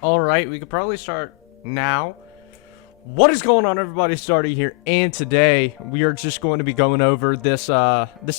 All right, we could probably start now. What is going on, everybody? Starty here, and today we are just going to be going over this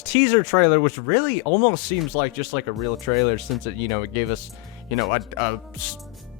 teaser trailer, which really almost seems like just like a real trailer, since it it gave us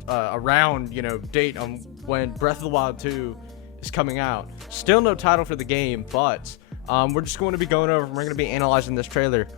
a round date on when Breath of the Wild 2 is coming out. Still no title for the game, but we're just going to be going over. We're going to be analyzing this trailer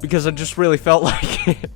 because I just really felt like it.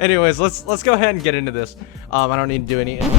Anyways, let's go ahead and get into this. I don't need to do any. I'm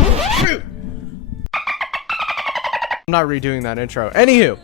not redoing that intro. Anywho,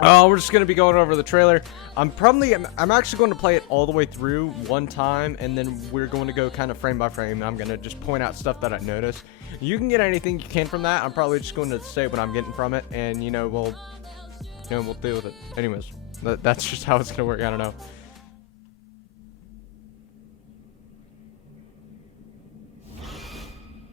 we're just gonna be going over the trailer. I'm actually going to play it all the way through one time, and then we're going to go kind of frame by frame. I'm gonna just point out stuff that I noticed. You can get anything you can from that. I'm probably just going to say what I'm getting from it, and we'll deal with it. Anyways, that's just how it's gonna work. I don't know.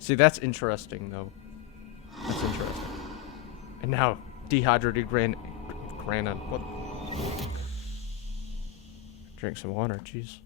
See, that's interesting though. That's interesting. And now, dehydrated Granon. What? Drink some water, jeez.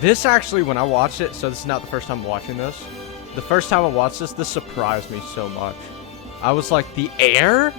This actually, when I watched it, so this is not the first time watching this. The first time I watched this surprised me so much. I was like, the air? I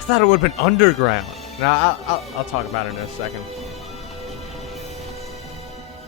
thought it would have been underground. Now, I'll talk about it in a second.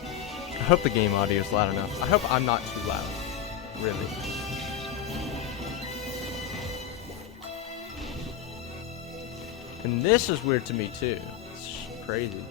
I hope the game audio is loud enough. I hope I'm not too loud. Really. And this is weird to me too. It's crazy.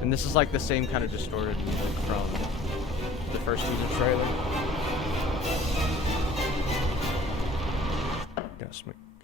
And this is like the same kind of distorted music from the first teaser trailer.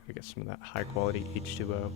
Gotta get some of that high quality H2O.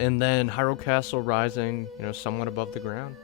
And then Hyrule Castle rising, somewhat above the ground.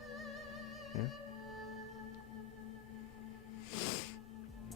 Yeah.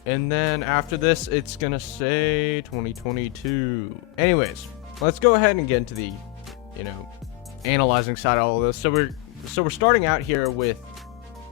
And then after this, it's gonna say 2022. Anyways, let's go ahead and get into the, analyzing side of all of this. So we're starting out here with,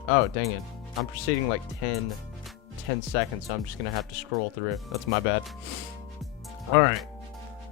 oh dang it, I'm proceeding like 10 seconds, so I'm just gonna have to scroll through. That's my bad. All right.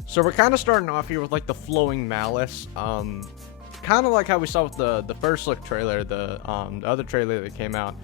So we're kind of starting off here with like the flowing malice, kind of like how we saw with the first look trailer, the other trailer that came out,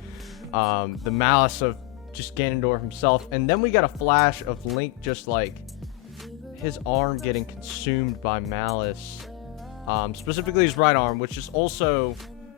the malice of just Ganondorf himself, and then we got a flash of Link just like his arm getting consumed by malice, specifically his right arm, which is also,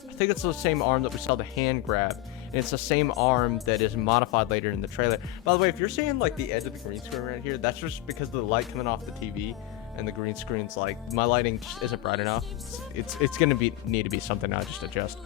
I think it's the same arm that we saw the hand grab. And it's the same arm that is modified later in the trailer. By the way, if you're seeing like the edge of the green screen right here, that's just because of the light coming off the TV, and the green screen's like, my lighting just isn't bright enough. It's gonna need to be something I just adjust.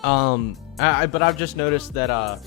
But I've just noticed that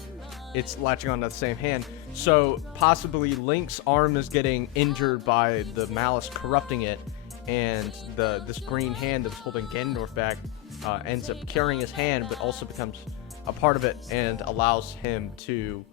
it's latching onto the same hand, so possibly Link's arm is getting injured by the malice corrupting it, and this green hand that's holding Ganondorf back ends up carrying his hand, but also becomes a part of it and allows him to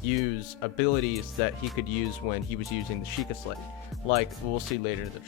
use abilities that he could use when he was using the Sheikah Slate. Like we'll see later in the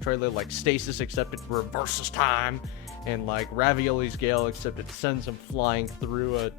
trailer, like stasis accepted reverses time, and like Ravioli's Gale, except it sends him flying through a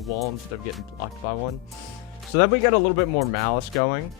wall instead of getting blocked by one. So then we get a little bit more malice going,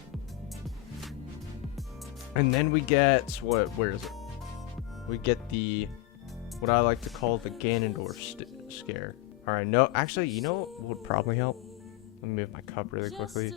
and then we get where is it? We get the what I like to call the Ganondorf scare. Alright, no, actually, what would probably help? Let me move my cup really quickly.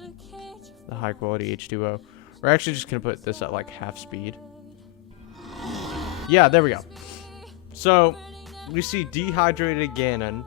The high quality H2O. We're actually just gonna put this at like half speed. Yeah, there we go. So, we see dehydrated Ganon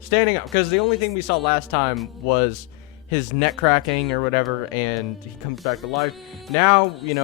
standing up, because the only thing we saw last time was his neck cracking or whatever, and he comes back to life. Now, we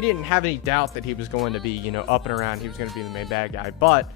didn't have any doubt that he was going to be, up and around. He was going to be the main bad guy, but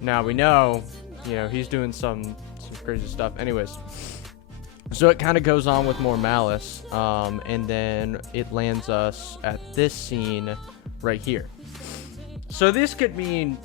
now we know. He's doing some crazy stuff. Anyways, so it kind of goes on with more malice, and then it lands us at this scene right here. So this could mean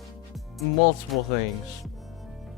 multiple things.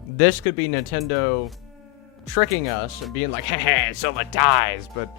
This could be Nintendo tricking us and being like, hey, Zelda dies, but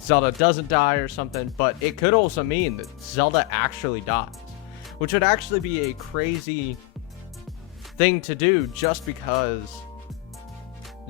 Zelda doesn't die or something. But it could also mean that Zelda actually dies, which would actually be a crazy thing to do, just because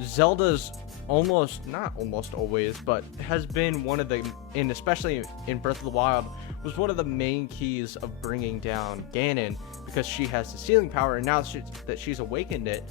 Zelda's almost, not almost always, but has been one of the, and especially in Breath of the Wild, was one of the main keys of bringing down Ganon, because she has the sealing power, and now that she's awakened it,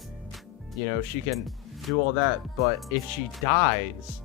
you know, she can do all that. But if she dies,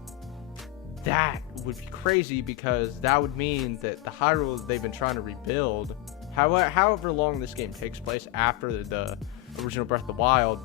that would be crazy, because that would mean that the Hyrule that they've been trying to rebuild, however long this game takes place after the original Breath of the Wild,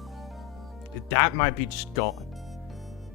that might be just gone.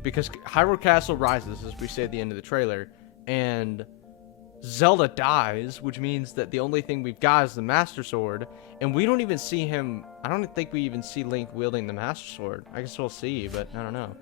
Because Hyrule Castle rises, as we say at the end of the trailer, and Zelda dies, which means that the only thing we've got is the Master Sword, and we don't even see him. I don't think we even see Link wielding the Master Sword. I guess we'll see, but I don't know.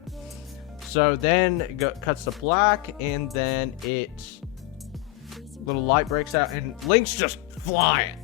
So then it cuts to black, and then little light breaks out, and Link's just flying.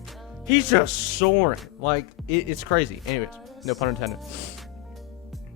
He's just soaring. Like, it's crazy. Anyways, no pun intended.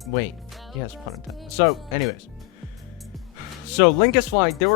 Wait, yes, pun intended. So, anyways, so Link is flying. There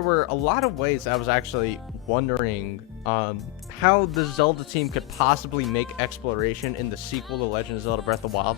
were a lot of ways I was actually wondering how the Zelda team could possibly make exploration in the sequel to Legend of Zelda Breath of the Wild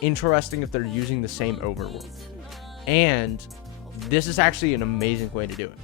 interesting if they're using the same overworld. And this is actually an amazing way to do it.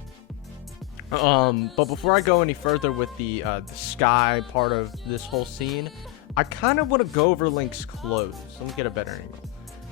But before I go any further with the sky part of this whole scene, I kind of want to go over Link's clothes. Let me get a better angle.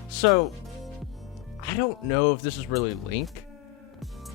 So, I don't know if this is really Link,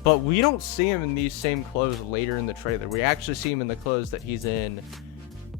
but we don't see him in these same clothes later in the trailer. We actually see him in the clothes that he's in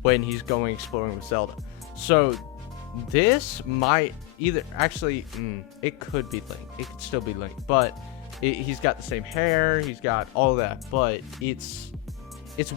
when he's going exploring with Zelda. So, this might either, actually, it could be Link. It could still be Link, but he's got the same hair, he's got all that, but it's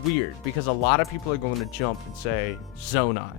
weird, because a lot of people are going to jump and say Zonai,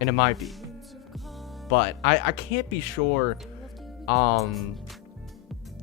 and it might be. But I can't be sure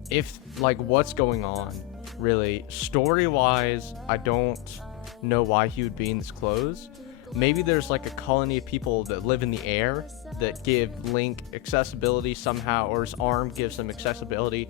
if, like, what's going on, really. Story-wise, I don't know why he would be in these clothes. Maybe there's, like, a colony of people that live in the air that give Link accessibility somehow, or his arm gives him accessibility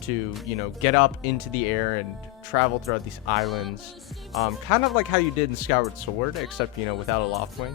to, you know, get up into the air and travel throughout these islands. Kind of like how you did in Skyward Sword, except, you know, without a Loftwing.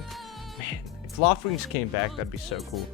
Man, if Loftwings came back, that'd be so cool.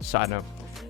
Side note.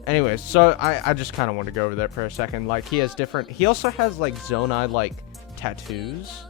Anyways, so I just kind of want to go over that for a second. Like, he also has, like, Zonai, like, tattoos.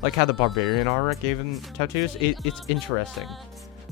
Like how the Barbarian armor gave him tattoos. It's interesting.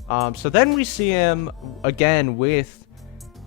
So then we see him again with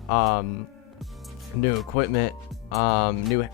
new equipment, new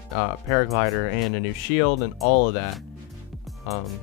paraglider, and a new shield, and all of that.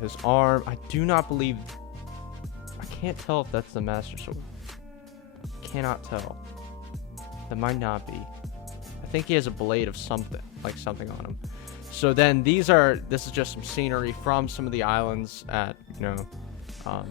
His arm, I do not believe, I can't tell if that's the Master Sword. Cannot tell. That might not be. I think he has a blade of something, like something on him. So then this is just some scenery from some of the islands at, you know, I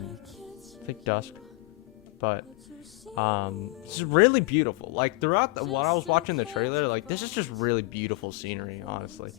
think Dusk. But this is really beautiful. Like, throughout when I was watching the trailer, like, this is just really beautiful scenery, honestly.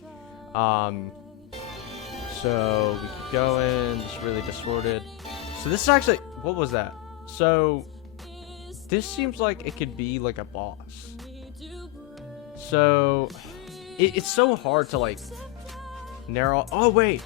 So we keep going, just really distorted. So this is actually, what was that? So this seems like it could be like a boss. So it's so hard to, like, narrow. Oh wait,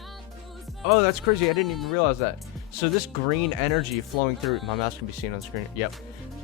oh, that's crazy, I didn't even realize that. So this green energy flowing through, my mouse can be seen on the screen. Yep,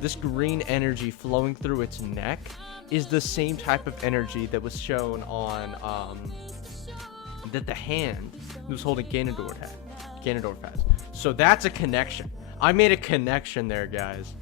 this green energy flowing through its neck is the same type of energy that was shown on that the hand that was holding Ganondorf has. So that's a connection. I made a connection there, guys.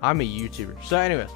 I'm a YouTuber. So anyways,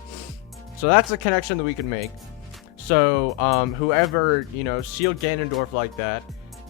so that's a connection that we can make. So whoever, you know, sealed Ganondorf like that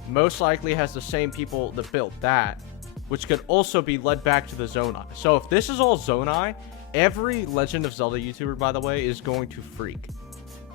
most likely has the same people that built that, which could also be led back to the Zonai. So if this is all Zonai, every Legend of Zelda YouTuber, by the way, is going to freak.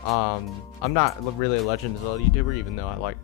I'm not really a Legend of Zelda YouTuber, even though I like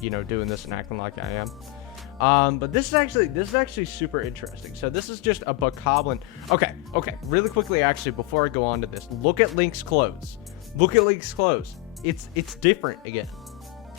you know, doing this and acting like I am. But this is actually super interesting. So this is just a Bokoblin. Okay, really quickly, actually, before I go on to this, look at Link's clothes. Look at Link's clothes. It's different again.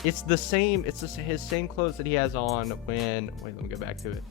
It's the same. It's his same clothes that he has on when. Wait, let me go back to it.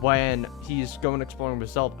When he's going exploring with Zelda.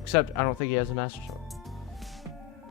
Except I don't think he has a Master Sword,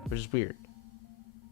which is weird.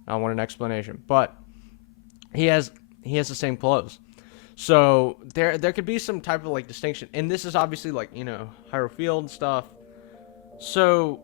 I want an explanation, but he has the same clothes. So there could be some type of, like, distinction, and this is obviously, like, you know, Hyrule Field and stuff. So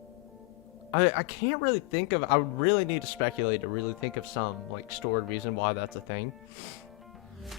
I can't really think of. I would really need to speculate to really think of some like stored reason why that's a thing.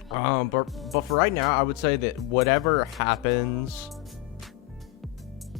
But for right now, I would say that whatever happens,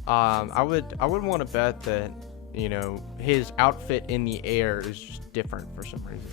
I would want to bet that, you know, his outfit in the air is just different for some reason.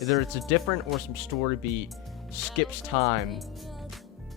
Either it's a different or some story beat skips time,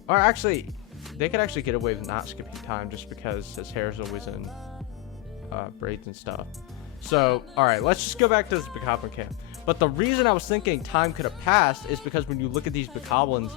or actually, they could actually get away with not skipping time just because his hair is always in braids and stuff. So, all right, let's just go back to this Bokoblin camp. But the reason I was thinking time could have passed is because when you look at these Bokoblins,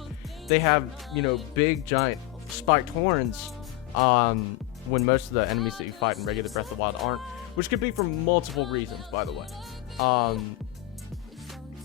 they have, you know, big giant spiked horns. When most of the enemies that you fight in regular Breath of the Wild aren't, which could be for multiple reasons, by the way.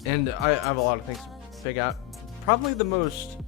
And I have a lot of things to figure out. Probably the most,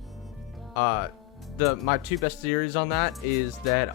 my two best theories on that is that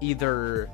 either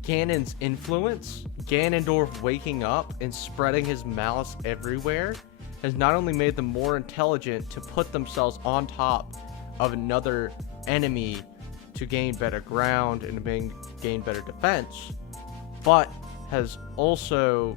Ganon's influence, Ganondorf waking up and spreading his malice everywhere, has not only made them more intelligent to put themselves on top of another enemy to gain better ground and to gain better defense, but has also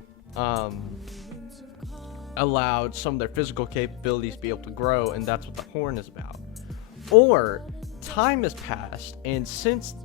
allowed some of their physical capabilities to be able to grow, and that's what the horn is about. Or time has passed, and since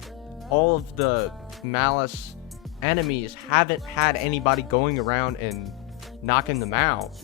all of the malice enemies haven't had anybody going around and knocking them out,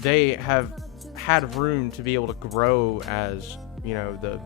they have had room to be able to grow as, you know, the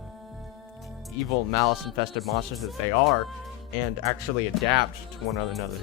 evil malice infested monsters that they are, and actually adapt to one another,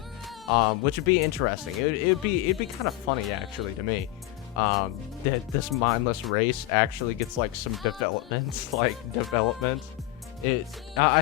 which would be interesting. It'd be kind of funny, actually, to me, that this mindless race actually gets like some development. I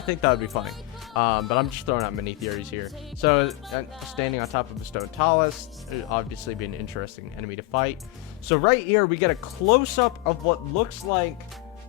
think that would be funny. But I'm just throwing out many theories here. So, standing on top of a stone talus, obviously be an interesting enemy to fight. So right here, we get a close-up of what looks like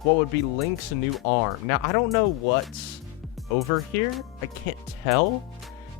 what would be Link's new arm. Now, I don't know what's over here. I can't tell.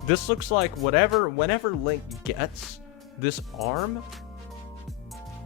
This looks like whenever Link gets this arm.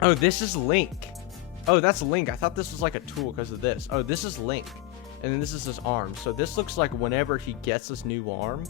Oh, this is Link. Oh, that's Link. I thought this was like a tool because of this. Oh, this is Link. And then this is his arm. So this looks like whenever he gets this new arm,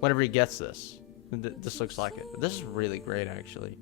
whenever he gets this, this looks like it. This is really great, actually.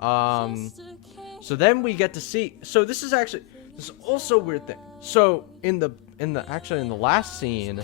So then we get to see. So this is also a weird thing. So in the last scene,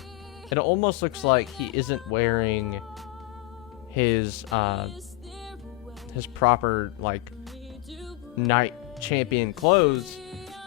it almost looks like he isn't wearing his proper like knight champion clothes.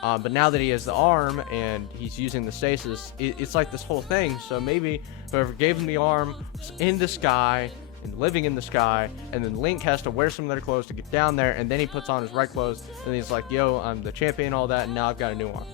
But now that he has the arm and he's using the stasis, it's like this whole thing. So maybe whoever gave him the arm was in the sky and living in the sky, and then Link has to wear some of their clothes to get down there, and then he puts on his right clothes, and he's like, yo, I'm the champion, all that, and now I've got a new arm.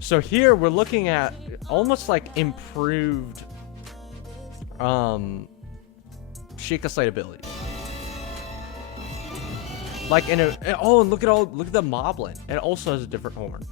So here we're looking at almost like improved Sheikah Slate ability. Like and look at the Moblin. It also has a different horn.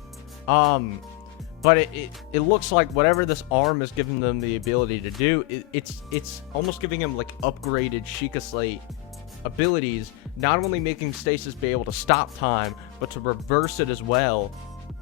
But it looks like whatever this arm is giving them the ability to do, it's almost giving them like upgraded Sheikah Slate abilities, not only making stasis be able to stop time, but to reverse it as well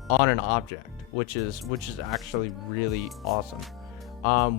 on an object, which is actually really awesome.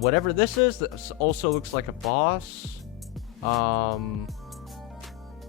Whatever this is, this also looks like a boss.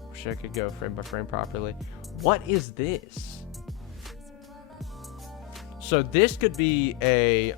Wish I could go frame by frame properly. What is this? So this could be a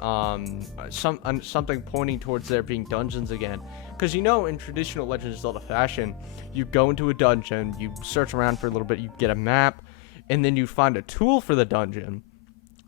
something pointing towards there being dungeons again, because you know in traditional Legend of Zelda fashion, you go into a dungeon, you search around for a little bit, you get a map, and then you find a tool for the dungeon,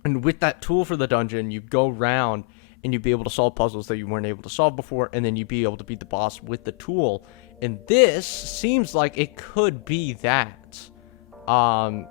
and with that tool for the dungeon, you go around and you'd be able to solve puzzles that you weren't able to solve before, and then you'd be able to beat the boss with the tool. And this seems like it could be that.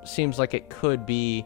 Seems like it could be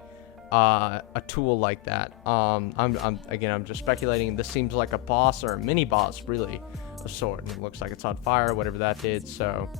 a tool like that. I'm just speculating. This seems like a boss or a mini boss, really, of sort. And it looks like it's on fire, whatever that did. So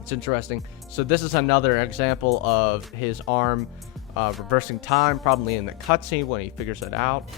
it's interesting. So this is another example of his arm reversing time, probably in the cutscene when he figures it out.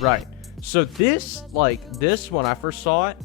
Right. So this, when I first saw it,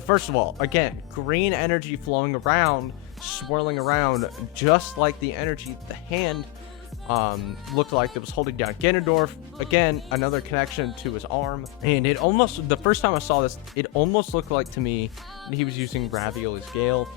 first of all, again, green energy flowing around, swirling around, just like the energy the hand looked like that was holding down Ganondorf. Again, another connection to his arm. And it almost, the first time I saw this, it almost looked like to me that he was using Ravioli's Gale.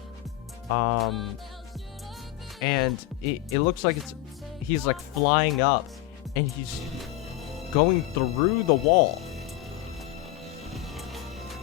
And it looks like he's like flying up and he's going through the wall.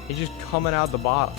He's just coming out the bottom.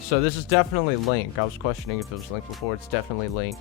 So this is definitely Link. I was questioning if it was Link before. It's definitely Link.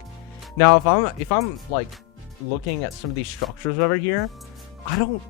Now, if I'm like looking at some of these structures over here, I don't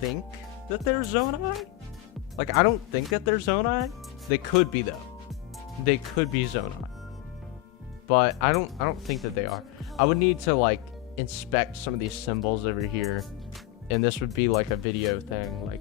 think that they're Zonai. Like, I don't think that they're Zonai. They could be though. They could be Zonai. But I don't think that they are. I would need to like inspect some of these symbols over here. And this would be like a video thing. Like,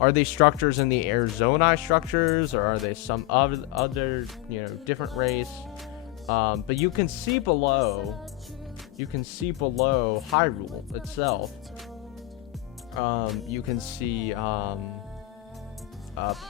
are these structures in the air Zonai structures, or are they some other, you know, different race? But you can see below Hyrule itself. You can see part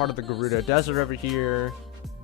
of the Gerudo Desert over here,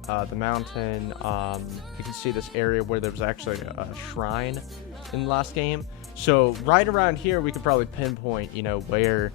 the mountain. You can see this area where there was actually a shrine in the last game. So right around here, we could probably pinpoint, you know, where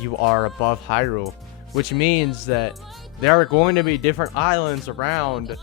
you are above Hyrule, which means that there are going to be different islands around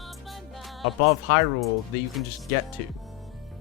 above Hyrule that you can just get to.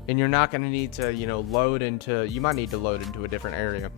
And you're not going to need to, you know, you might need to load into a different area.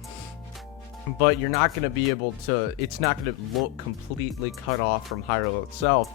But you're not going to be able to, it's not going to look completely cut off from Hyrule itself.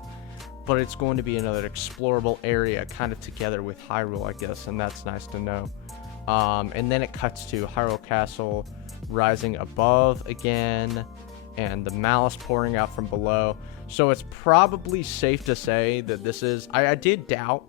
But it's going to be another explorable area kind of together with Hyrule, I guess. And that's nice to know. And then it cuts to Hyrule Castle rising above again. And the malice pouring out from below. So it's probably safe to say that this is... I did doubt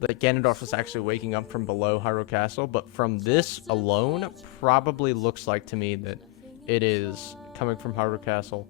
that Ganondorf was actually waking up from below Hyrule Castle. But from this alone, probably looks like to me that it is coming from Hyrule Castle.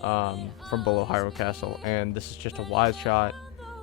From below Hyrule Castle. And this is just a wide shot.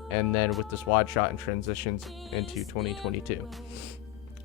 And then with this wide shot, it transitions into 2022.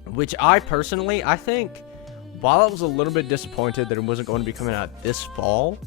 Which I personally, I think... While I was a little bit disappointed that it wasn't going to be coming out this fall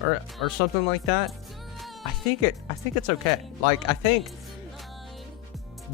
or something like that, I think it's okay. Like, I think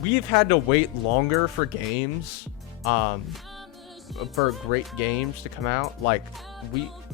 we've had to wait longer for games, for great games to come out. Like,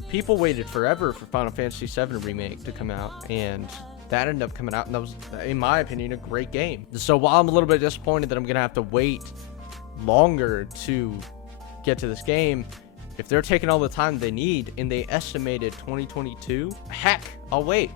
people waited forever for Final Fantasy VII Remake to come out, and that ended up coming out, and that was, in my opinion, a great game. So while I'm a little bit disappointed that I'm gonna have to wait longer to get to this game, if they're taking all the time they need and they estimated 2022, heck, I'll wait.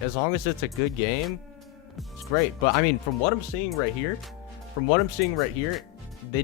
As long as it's a good game, it's great. But I mean, from what I'm seeing right here, they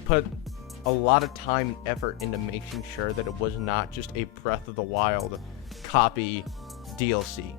put a lot of time and effort into making sure that it was not just a Breath of the Wild copy DLC.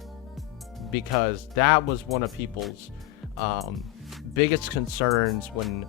Because that was one of people's biggest concerns when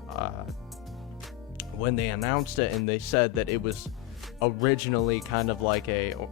they announced it, and they said that it was originally kind of like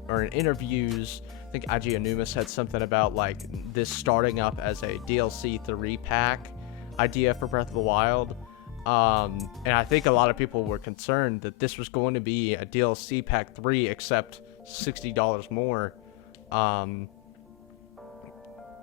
or in interviews, I think IG Anumis said something about like this starting up as a DLC 3-pack idea for Breath of the Wild. And I think a lot of people were concerned that this was going to be a DLC pack 3, except $60 more.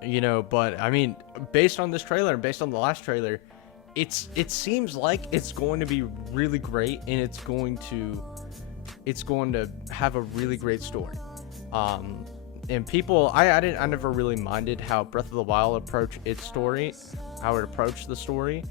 You know, but I mean, based on this trailer and based on the last trailer, it seems like it's going to be really great, and it's going to have a really great story. And people, I never really minded how Breath of the Wild approached its story, how it approached the story.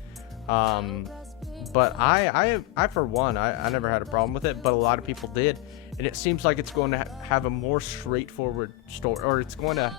But I for one, I never had a problem with it, but a lot of people did, and it seems like it's going to have a more straightforward story, or it's going to,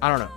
I don't know.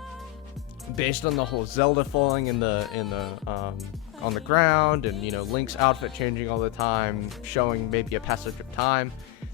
Based on the whole Zelda falling on the ground, and you know, Link's outfit changing all the time, showing maybe a passage of time,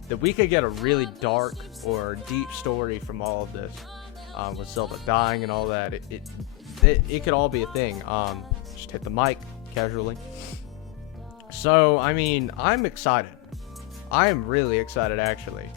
that we could get a really dark or deep story from all of this, with Zelda dying and all that. It could all be a thing. Just hit the mic casually. So I mean, I'm excited. I am really excited, actually.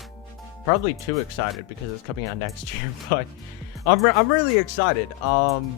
Probably too excited because it's coming out next year, but. I'm really excited. I'm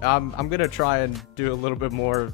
gonna try and do a little bit more of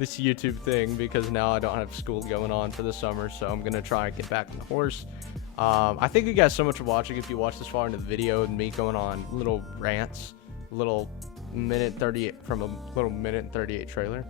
this YouTube thing, because now I don't have school going on for the summer, so I'm gonna try and get back on the horse. I thank you guys so much for watching. If you watched this far into the video and me going on little rants, little minute 38 from a little minute 38 trailer,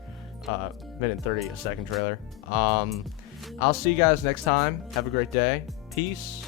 minute 30 a second trailer. I'll see you guys next time. Have a great day. Peace.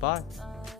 Bye.